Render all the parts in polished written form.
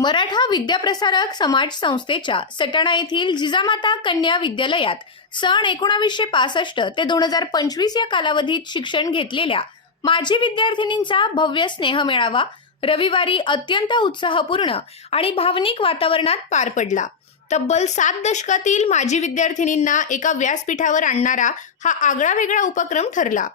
मराठा विद्याप्रसारक समाज संस्थेच्या सटाणा येथील जिजामाता कन्या विद्यालयात सन 1965 ते 2025 या कालावधीत शिक्षण घेतलेल्या माजी विद्यार्थिनींचा भव्य स्नेहमेळावा रविवारी अत्यंत उत्साहपूर्ण आणि भावनिक वातावरणात पार पडला। तब्बल 7 दशकातील माजी विद्यार्थिनींना एका व्यासपीठावर आणणारा हा आगळावेगळा उपक्रम ठरला।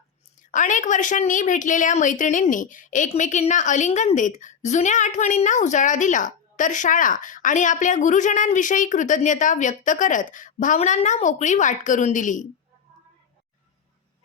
अनेक वर्षांनी भेटलेल्या मैत्रिणींनी एकमेकींना आलिंगन देत जुन्या आठवणींना उजाळा दिला, तर शाळा आणि आपल्या गुरुजनांविषयी कृतज्ञता व्यक्त करत भावनांना मोकळी वाट करून दिली।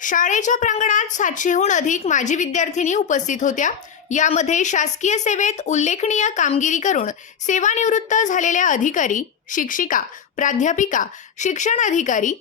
शाळेच्या प्रांगणात 700हून अधिक माजी विद्यार्थिनी उपस्थित होत्या। यामध्ये शासकीय सेवेत उल्लेखनीय कामगिरी करून सेवानिवृत्त झालेल्या अधिकारी, शिक्षिका, प्राध्यापिका, शिक्षण अधिकारी,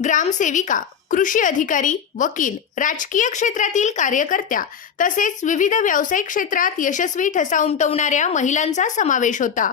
ग्रामसेविका, कृषी अधिकारी, वकील, राजकीय क्षेत्रातील कार्यकर्त्या तसेच विविध व्यावसायिक क्षेत्रात यशस्वी ठसा उमटवणाऱ्या महिलांचा समावेश होता।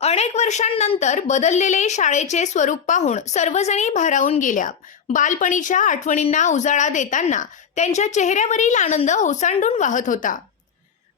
अनेक वर्षांनंतर बदललेले शाळेचे स्वरूप पाहून सर्वजणी भारावून गेल्या। बालपणीच्या आठवणींना उजाळा देताना त्यांच्या चेहऱ्यावरील आनंद ओसांडून वाहत होता।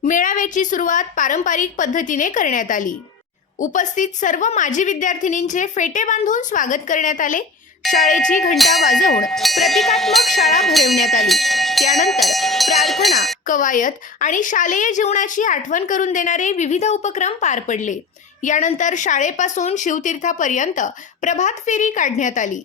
मेळाव्याची सुरुवात पारंपरिक पद्धतीने करण्यात आली। उपस्थित सर्व माजी विद्यार्थिनींचे फेटे बांधून स्वागत करण्यात आले। शाळेची घंटा वाजवून प्रतिकात्मक शाळा भरवण्यात आली। त्यानंतर प्रार्थना, कवायत आणि शालेय जीवनाची आठवण करून देणारे विविध उपक्रम पार पडले। यानंतर शाळेपासून शिवतीर्थापर्यंत प्रभात फेरी काढण्यात आली।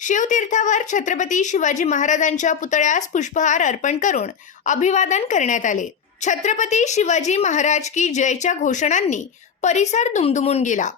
शिवतीर्थावर छत्रपती शिवाजी महाराजांच्या पुतळ्यास पुष्पहार अर्पण करून अभिवादन करण्यात आले। छत्रपती शिवाजी महाराज की जयच्या घोषणांनी परिसर दुमदुमून गेला।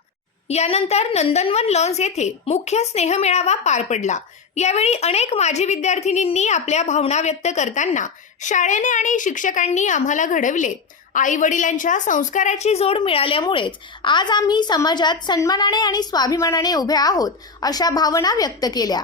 यानंतर नंदनवन लॉन्स येथे मुख्य स्नेहमेळावा पार पडला। यावेळी अनेक माजी विद्यार्थिनींनी आपल्या भावना व्यक्त करताना शाळेने आणि शिक्षकांनी आम्हाला घडवले, आई वडिलांच्या संस्काराची जोड मिळाल्यामुळेच आज आम्ही समाजात सन्मानाने आणि स्वाभिमानाने उभ्या आहोत, अशा भावना व्यक्त केल्या।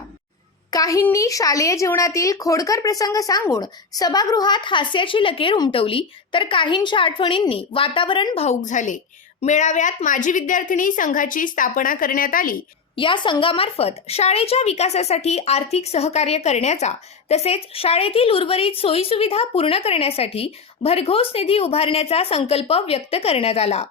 काहींनी शालेय जीवनातील खोडकर प्रसंग सांगून सभागृहात हास्याची लकीर उमटवली, तर काहींच्या आठवणींनी वातावरण भावूक झाले। मेळाव्यात माजी विद्यार्थिनी संघाची स्थापना करण्यात आली। या संघामार्फत शाळेच्या विकासासाठी आर्थिक सहकार्य करण्याचा तसेच शाळेतील उर्वरित सोयीसुविधा पूर्ण करण्यासाठी भरघोस निधी उभारण्याचा संकल्प व्यक्त करण्यात आला।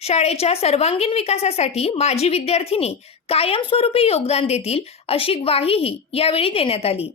शाळेच्या सर्वांगीण विकासासाठी माजी विद्यार्थिनी कायमस्वरूपी योगदान देतील अशी ग्वाहीही यावेळी देण्यात आली।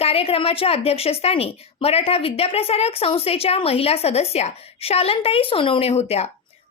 कार्यक्रमाच्या अध्यक्षस्थानी मराठा विद्याप्रसारक संस्थेच्या महिला सदस्या शालनताई सोनवणे होत्या।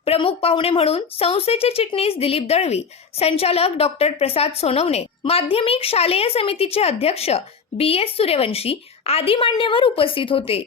प्रमुख पाहुणे म्हणून संस्थेचे चिटणीस दिलीप दळवी, संचालक डॉक्टर प्रसाद सोनवणे, माध्यमिक शालेय समितीचे अध्यक्ष BS सूर्यवंशी आदी मान्यवर उपस्थित होते।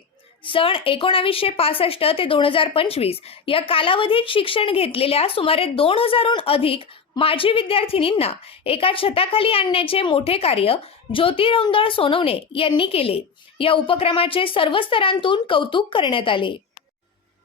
सन 1965 ते 2025 या कालावधीत शिक्षण घेतलेल्या सुमारे 2000हून अधिक माजी विद्यार्थिनींना एका छताखाली आणण्याचे मोठे कार्य ज्योती रौंदळ सोनवणे यांनी केले। या उपक्रमाचे सर्व स्तरांतून कौतुक करण्यात आले।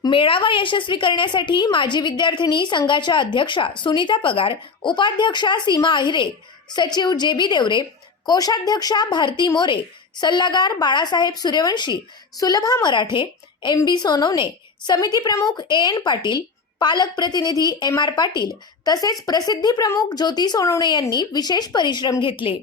मेळावा यशस्वी करण्यासाठी माजी विद्यार्थिनी संघाच्या अध्यक्षा सुनीता पगार, उपाध्यक्षा सीमा आहिरे, सचिव JB देवरे, कोषाध्यक्षा भारती मोरे, सल्लागार बाळासाहेब सूर्यवंशी, सुलभा मराठे, MB सोनवणे, समिती प्रमुख AN पाटील, पालक प्रतिनिधी MR पाटील तसेच प्रसिद्धी प्रमुख ज्योती सोनवणे यांनी विशेष परिश्रम घेतले।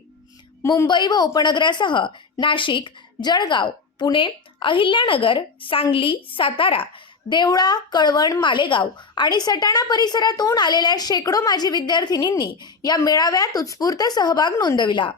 मुंबई व उपनगरासह नाशिक, जळगाव, पुणे, अहिल्यानगर, सांगली, सातारा, देवळा, कळवण, मालेगाव आणि सटाणा परिसरातून आलेल्या शेकडो माजी विद्यार्थिनींनी या मेळाव्यात उत्स्फूर्त सहभाग नोंदविला।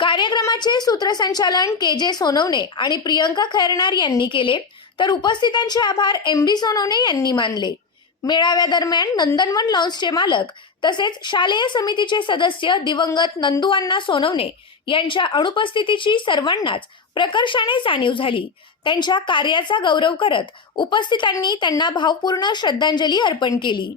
कार्यक्रमाचे सूत्रसंचालन KJ सोनवणे आणि प्रियंका खैरनार यांनी केले, तर उपस्थितांचे आभार MB सोनवणे यांनी मानले। मेळाव्यादरम्यान नंदनवन लॉन्सचे मालक तसेच शालेय समितीचे सदस्य दिवंगत नंदुअण्णा सोनवणे यांच्या अनुपस्थितीची सर्वांनाच प्रकर्षाने जाणीव झाली। त्यांच्या कार्याचा गौरव करत उपस्थितांनी त्यांना भावपूर्ण श्रद्धांजली अर्पण केली।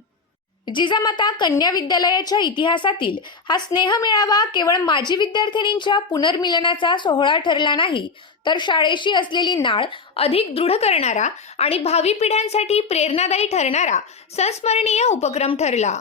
जिजामाता कन्या विद्यालयाच्या इतिहासातील हा स्नेहमेळावा केवळ माजी विद्यार्थिनींच्या पुनर्मिलनाचा सोहळा ठरला नाही, तर शाळेशी असलेली नाळ अधिक दृढ करणारा आणि भावी पिढ्यांसाठी प्रेरणादायी ठरणारा संस्मरणीय उपक्रम ठरला।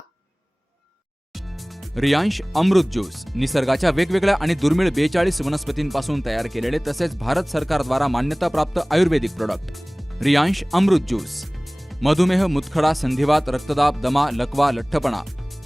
रियांश अमृत ज्यूस निसर्गाच्या वेगवेगळ्या आणि दुर्मिळ 42 वनस्पतींपासून तयार केलेले तसेच भारत सरकारद्वारा मान्यताप्राप्त आयुर्वेदिक प्रोडक्ट। रियांश अमृत ज्यूस मधुमेह, मुतखडा, संधिवात, रक्तदाब, दमा, लकवा, लठ्ठपणा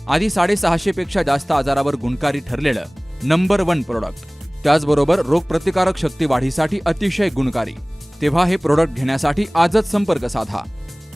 आदी 650 पेक्षा जास्त आजारावर गुणकारी ठरलेलं नंबर 1 प्रोडक्ट। त्याचबरोबर रोगप्रतिकारक शक्ती वाढीसाठी अतिशय गुणकारी। तेव्हा हे प्रोडक्ट घेण्यासाठी आजच संपर्क साधा।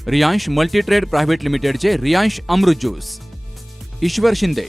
रियांश मल्टीट्रेड प्रायव्हेट लिमिटेडचे रियांश अमृत ज्यूस. ईश्वर शिंदे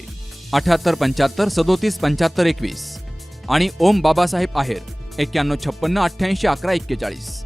7875 37 75 21 आणि ओम बाबासाहेब आहेर 91 56 88 11 41.